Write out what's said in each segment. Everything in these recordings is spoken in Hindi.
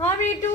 हाँ बेटू,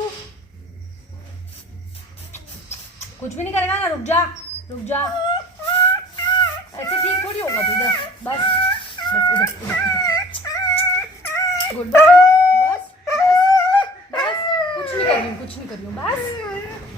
कुछ भी नहीं करेगा ना, रुक जा रुक जा, ऐसे ठीक थोड़ी होगा तू। इधर बस बस, इधर गुड बाय। बस बस बस, कुछ नहीं कर रही हूँ, कुछ नहीं कर रही हूँ, बस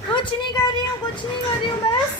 कुछ नहीं कर रही हूँ, कुछ नहीं कर रही हूँ, बस।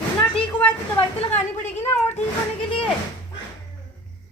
इतना ठीक हुआ है तो दवाई तो लगानी पड़ेगी ना और ठीक होने के लिए।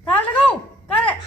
ख्याल लगाऊं कर,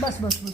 बस बस बस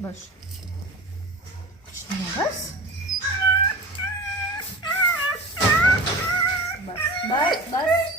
बस बस बस बस बस